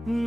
Nag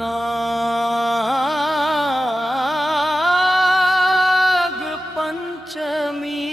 Panchami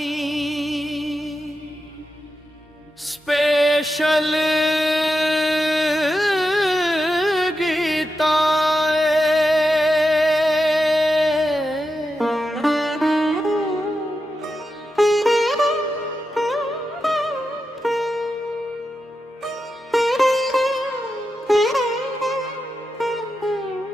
special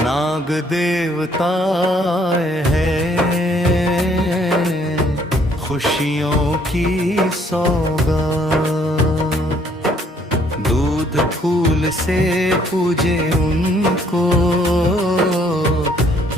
नाग देवता है खुशियों की सौगात, दूध फूल से पूजे उनको,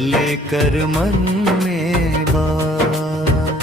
लेकर मन में बात।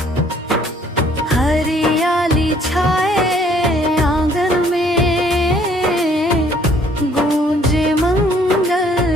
हरियाली छाए आंगन में, गूंजे मंगलगान।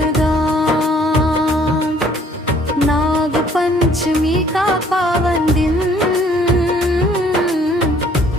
नाग पंचमी का पावन दिन,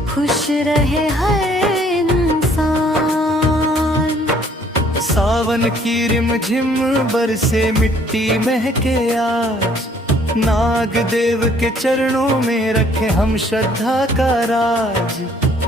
खुश रहे हर इंसान। सावन की रिमझिम बरसे मिट्टी महके आज, नाग देव के चरणों में रखे हम श्रद्धा का राज।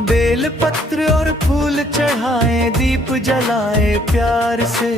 बेल पत्र और फूल चढ़ाए, दीप जलाए प्यार से,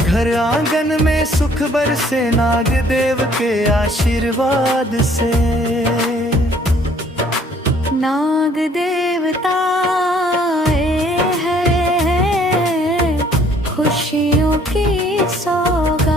घर आंगन में सुख बरसे नाग देव के आशीर्वाद से। नाग देवता है खुशियों की सौगात,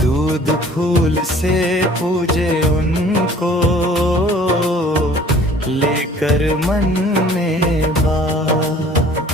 दूध फूल से पूजे उनको, लेकर मन में बात।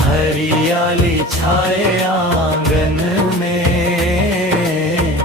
हरियाली छाए आंगन में,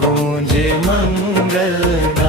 गूंजे मंगलगान।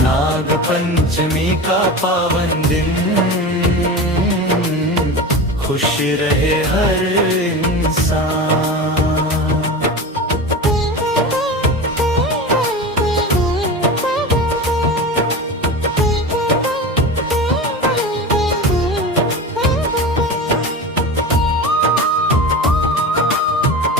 नाग पंचमी का पावन दिन, खुश रहे हर इंसान।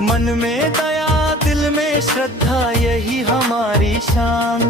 मन में दया दिल में श्रद्धा यही हमारी शान,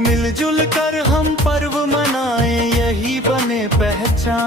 मिलजुल कर हम पर्व मनाएं यही बने पहचान।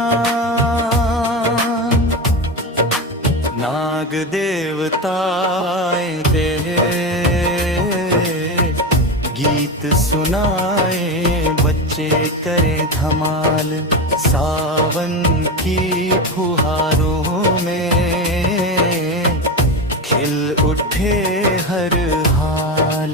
नाग देवता दे गीत सुनाए, बच्चे करें धमाल, सावन की फुहारों में खिल उठे हर हाल।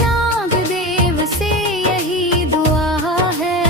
नाग देव से यही दुआ है,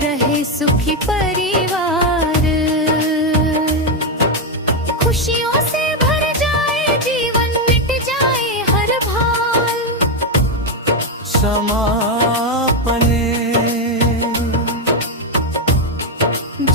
रहे सुखी परिवार, खुशियों से भर जाए जीवन, मिट जाए हर भाल। समापने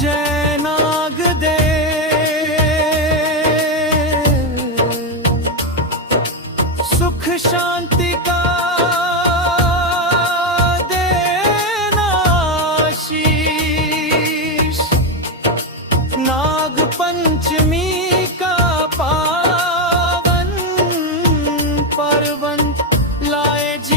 जय नाग देव, सुख शांति